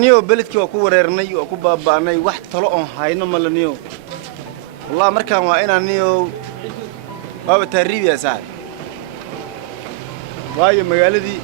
ورنيو بلدك وكو وريرني وكو باباني واحد طلقهم هاينو مالنيو والله مركان وانا نيو بابا تهريب يا سعد واي مقالدي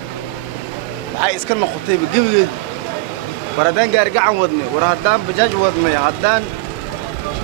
waxay iska noqotay gabigeed waradaan gaar gacan wadnay waradaan bajaaj wadnay hadaan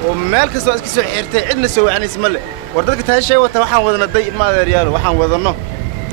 oo meel kasta iska soo xirtay cidna soo wacnays male war dadka taashay wata waxaan wadna day ma adeeryaal waxaan wadano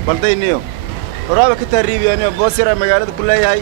baldayniyo waraaba ka taariibiyaan boos yar magaalada ku leeyahay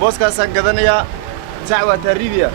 booskaas aan gadanaya saawa taariibiya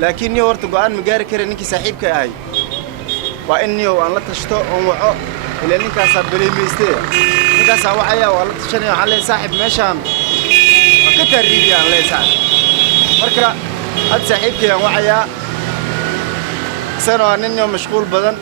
laakiin niyo horta go'aan ma gaari karin ninkii saaxiibka ahay waa in niyo aan la tashto oo waco ilaa ninkaas baleemeystay ninkaas waxaya waa la tashanaya xalay saaxiib meeshaan ka taariibiyaan la saaxiib marka had saaxiibkii waxaya سنة أنني مشغول بدن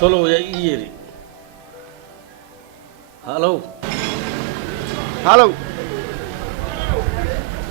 طلعوا يا إيري هالو هالو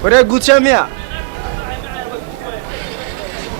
وريا قوت شامية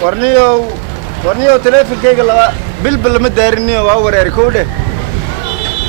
ورنيو تليفون كيغلا بلبل مدارنيو ووريا ريكوده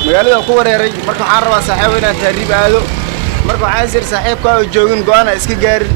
magaalada ku wareeray marka waxaan rabaa saaxiib inaan taariib aado marka waxaan sir saaxiibka oo joogin go'aan iska gaarin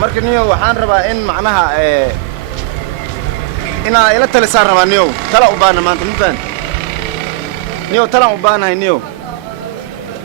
marka niyo waxaan rabaa in macnaha ina ila talisaan rabaa niyo tala u baana maanta mafaan niyo tala u baanahay niyo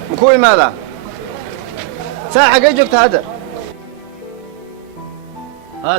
muku imaada saaxiib xagee joogta hadda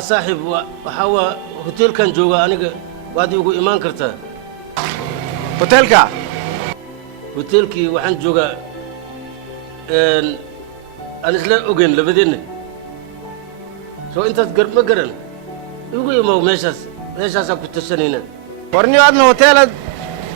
saaxiib waxa waa hotelkan jooga aniga waad igu imaan kartaa hotelka hotelkii waxaan joogaa aan isla ogeyn labadeena soo intaas ma garan igu imaw meeshaasaan ku tashanayna warniyo adna hoteelad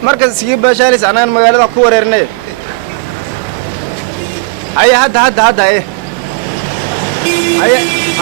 markaas sigi baashaalis anaan magaalada ku wareernay haya hadda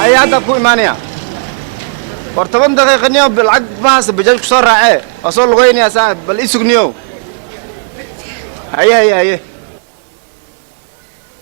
haya ku imaanaya war 10 daqiiqo niyo lacag baas bajaaj ku soo raacay asoo lugeynaya saaxiib bal isugniyo هيا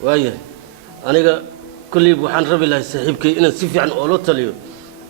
وايه aniga kulli waxaan rabi lahay saaxiibkay inaan si fiican oo loo taliyo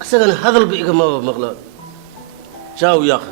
asagana hadal ba iga ma maqla jaaw yaa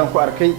هذا كو أركي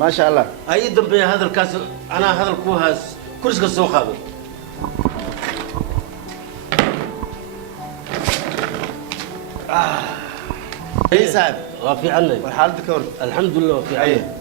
ما شاء الله أي دم هذا الكاس أنا هذا الكوهاس كرسي السوق هذا أي سعد وفي عنا والحالة كور الحمد لله وفي عنا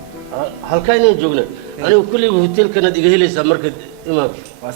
هل كاينين جوجنا أنا وكل هوتيل كان دقيه ليس مركز إمام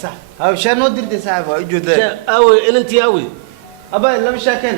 صح ها وشان نودر دي سعد وجود أوي أنت أوي أبا لا مشاكل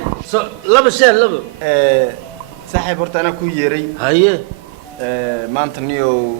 لا بشان لا صاحب ورت أنا كويري هاي ما أنت نيو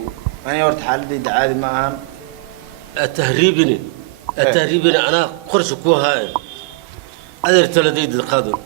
أنا ورت حالتي دعادي معهم التهريبني أنا قرش كوها أدر تلديد القادم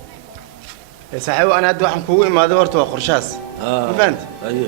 صاحب أنا أدو عم كوي ما دورت وقرشاس ما فهمت أيه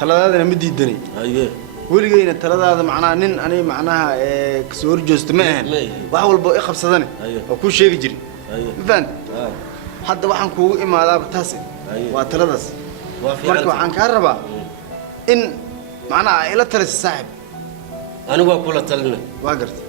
تلا هذا مدي الدنيا أيه ولقينا تلا هذا معناه نن أنا معناها كسور جوست معهن وحول بقى خبصدني وكل شيء يجري ما فهمت حتى waxaan kuugu imaadaa taas waa taladaas marka waxaan ka rabaa in macnaha ila talis saaxib anigu waa kula talina waa gartay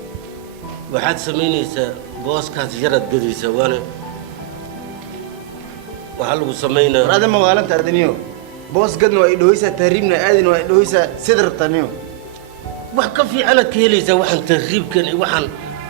waxaad sameynaysaa booskaas yarad gadaysa waxa lagu sameynaa raada magaalada ardaniyo boos gadna waa idhooysa taariibna aadina waa idhooysa sidrataniyo wax ka fiican aad ka helaysaa waxaan taariibkan waxaan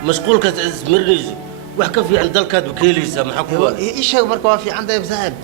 mashquulkaas ismarinayso wax ka fiican dalkaad u keenaysaa maxaa ku wada isha marka waa fiican tahay saaxib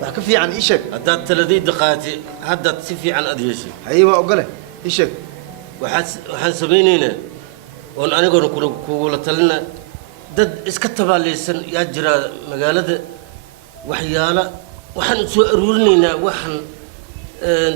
wax ka fiican isha haddaad taladayda qaati haddaad si fiican aad yeeshay haye waa ogole isha waxaan samaynaynaa oon aniguna kugula talina dad iska tabaalaysan yaa jira magaalada waxyaala waxaan soo aruurinaynaa waxaan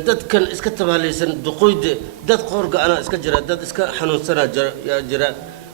dadkan iska tabaalaysan duqoyda dad qoorga ana iska jira dad iska xanuunsana yaa jira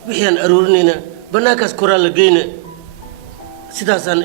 wixii aan aruurinaynaa banaankaas koraan la geyna sidaasaan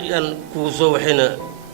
kugu soo waxayna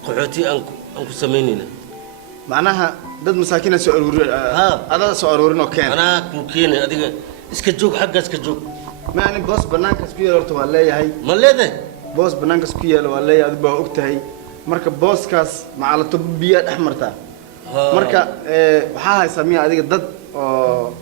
qaxooti aan ku samaynayna macnaha dad masaakiin soo aruurin adaa soo aruurin oo keen anaa ku keenay adiga iska joog xaggaas ka joog ma ani boos banaankaas ku yeelto waa leeyahay ma leedahay boos banaankaas ku yeelo waa leeyahay adiga baa ogtahay marka booskaas macalato biyo dhaxmarta marka waxaa haysaa miya adiga dad oo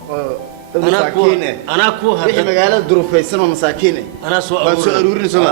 masaakiin anaa ku wixii magaalada duruufaysan oo masaakiin anaa soo aruurin soo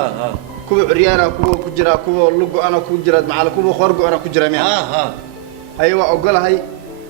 kuwa curyaana kuwa ku jira kuwa lugo ana ku jira macala kuwa qorgo ana ku jira miya hayo waa ogolahay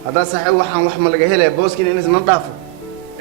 hadaa saaxiib waxaan wax ma laga helay booskiina inaysan dhaafo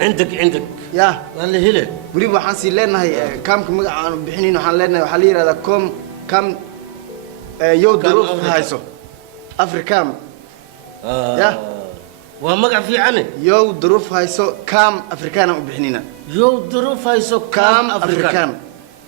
عندك يا والله هلا وليبو حنسي لنا هي كام مقع بحنين وحن لنا وحلير هذا كم يو ظروف هايسو افريكام يا ومقع في عنه يو ظروف هايسو كام افريكان بحنينا يو ظروف هايسو كام افريكان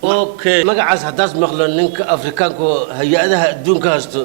اوكي مقعس هداس مخلا نينك افريكان كو هيئتها ادون كاستو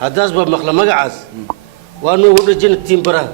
هداس بمخلا مقعس وانو ودجين تيم برا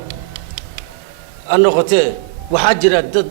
انو قتي waxaa jira dad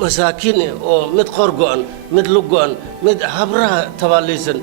masaakiin oo mid qor go'an mid lug go'an mid habraha tabaalaysan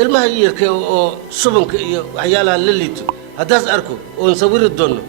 ilmaha yarka oo subanka iyo waxyaalaha la liito haddaas arko oon sawiri doono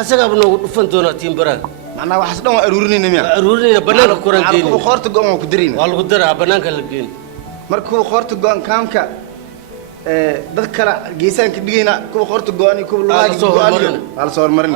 asagaaba noogu dhufan doonaa tiimbaraha macnaa waxaas dhan waa aruurinayna miya aruurinayna banaanka kuran geeni kuwa qoorta go'an waa ku darayna waa lagu daraa banaanka la geeni marka kuwa qoorta go'an kaamka dad kale geesaan ka dhigayna kuwa qoorta go'an iyo kuwa lugaha go'an waa la soo hormarin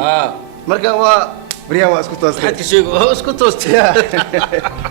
marka waa بريا واسكت حد شيء هو اسكت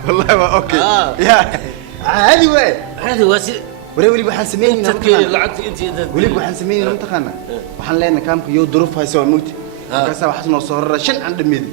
والله ما اوكي يا عادي وين عادي واسي ولي بحال سميني تفكير لعبت انت ولي بحال سميني منطقنا وحن لنا كامك يو ظروف هاي سو موت كاسا واحد نو صور شن عند ميدي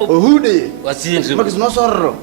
وهودي واسين مركز نو صور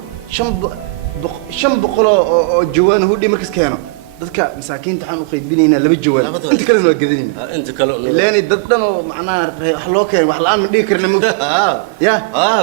شم بقولو جوان هودي مركز كانوا dadka masaakiinta waxaan u qaybinayna laba jawaan inta kale waa gadinayna inta kale leeni dad dhan oo macnaa wax loo keenay wax la'aan ma dhigi karna mug ya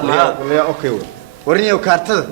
wala okay warniyo kaartada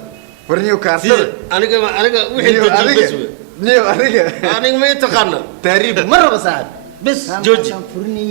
aniga wixii dadbas niyo aniga ma taqaana taariib marba saad bas jooji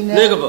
neegaba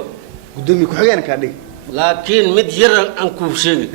gudoomiye ku xigeen ka dhig laakiin mid yar aan ku sheegay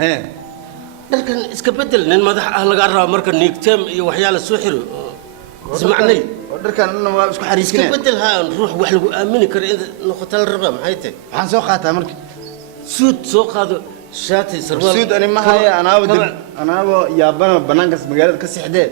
dalkan iska bedel nin madax ah laga rabo marka niigteem iyo waxyaalo soo xiro اسمعني ودركان انه اسكو حريسكنا استبدل ها نروح wax lagu aamini karo in noqoto la raba maxay tahay waxaan soo qaataa markii suud soo qaado shaati sarwaal suud ani ma haya anaabo yaabana banaankas magaalada ka sixdee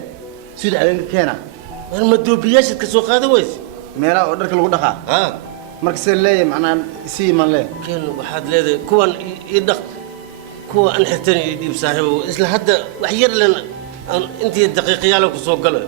suud calanka keena war ma doobiyashad ka soo qaado ways meelaha oo dharka lagu dhaqaa marka see leeyahay macnaa si ma lee keen waxaad leedahay kuwan ii dhaq kuwa aan xirtan ii dhiib saaxiibo isla hadda wax yar leen intii daqiiqayaal ku soo galay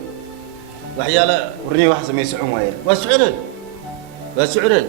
waxyaala warniyo wax sameey socon waayeen waa socon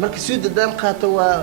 marka suud daan qaato waa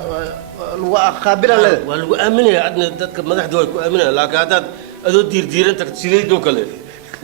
lagu qaabila le waa lagu aaminaya adna dadka madaxda way ku aaminayaan laakiin hadaad adoo diirdiiran tagto sideedoo kale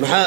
maxaa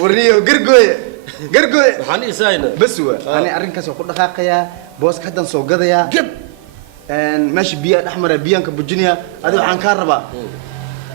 warniyo gargooye maxaan isaayna bas waa ani arrinkaas ku dhaqaaqayaa booska hadan soo gadayaa gab meesha biyo dhaxmara biyanka bujinaya adiga waxaan ka rabaa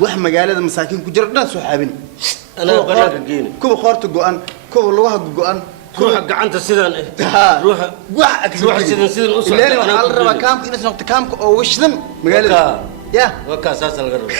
wax magaalada masaakiin ku jira dhan soo xaabin أنا بلاك جيني كوب خورت جوان كوب لوها جوان روح قعنت سيدان روح روح سيدان أسرع لا أنا على الربا كام في ناس نقطة كام أو وش ذم مقالة يا وكا أساس الغرب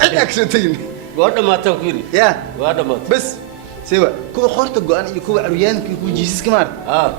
أكسوتين وهذا ما تنكيري يا وهذا ما بس سوى كوب خورت جوان يكوب عريان كوب جيسس كمان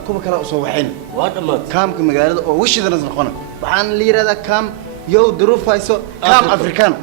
كوب كلا أصوحين وهذا ما كام كمقالة أو وش ذا نزل خنا بعن ليرة ذا كام يو ظروف هايسو كام أفريكان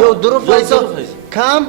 يو ظروف هايسو كام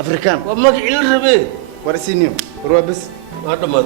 أفريكان وما قيل الربي ورسينيو وروا بس هذا ما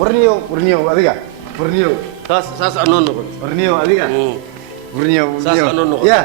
ورنيو أذيك ورنيو ساس أنون نقول ورنيو أذيك ورنيو ساس أنون نقول يا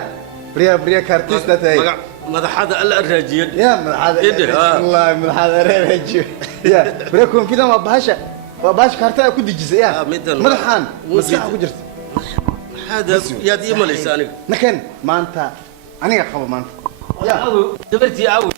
بريا كارتيس ده تاي ماذا هذا الرجال يا هذا والله من هذا الرجال يا بريكم كده ما باش كارتا أكو دجزء يا مدحان مسح أكو جرت هذا يا دي ما لسانك نكن ما أنت أنا خبر ما أنت يا دبرتي أوي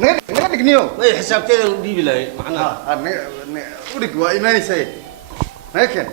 نقدك نيو ما حسابتين دي بلا معناها ودك وإيماني سيد لكن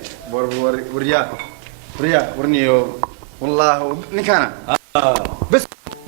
ورنيو والله نكانا بس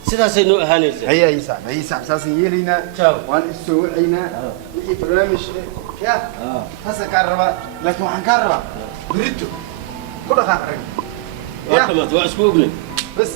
سيدا سينو أهاني هيا يسعب ساسي يلينا وان السوعينا وحي برامج يا هسا كهرباء لكن وحن كهرباء بريتو كل خاطرين يا ما تواسكوبني بس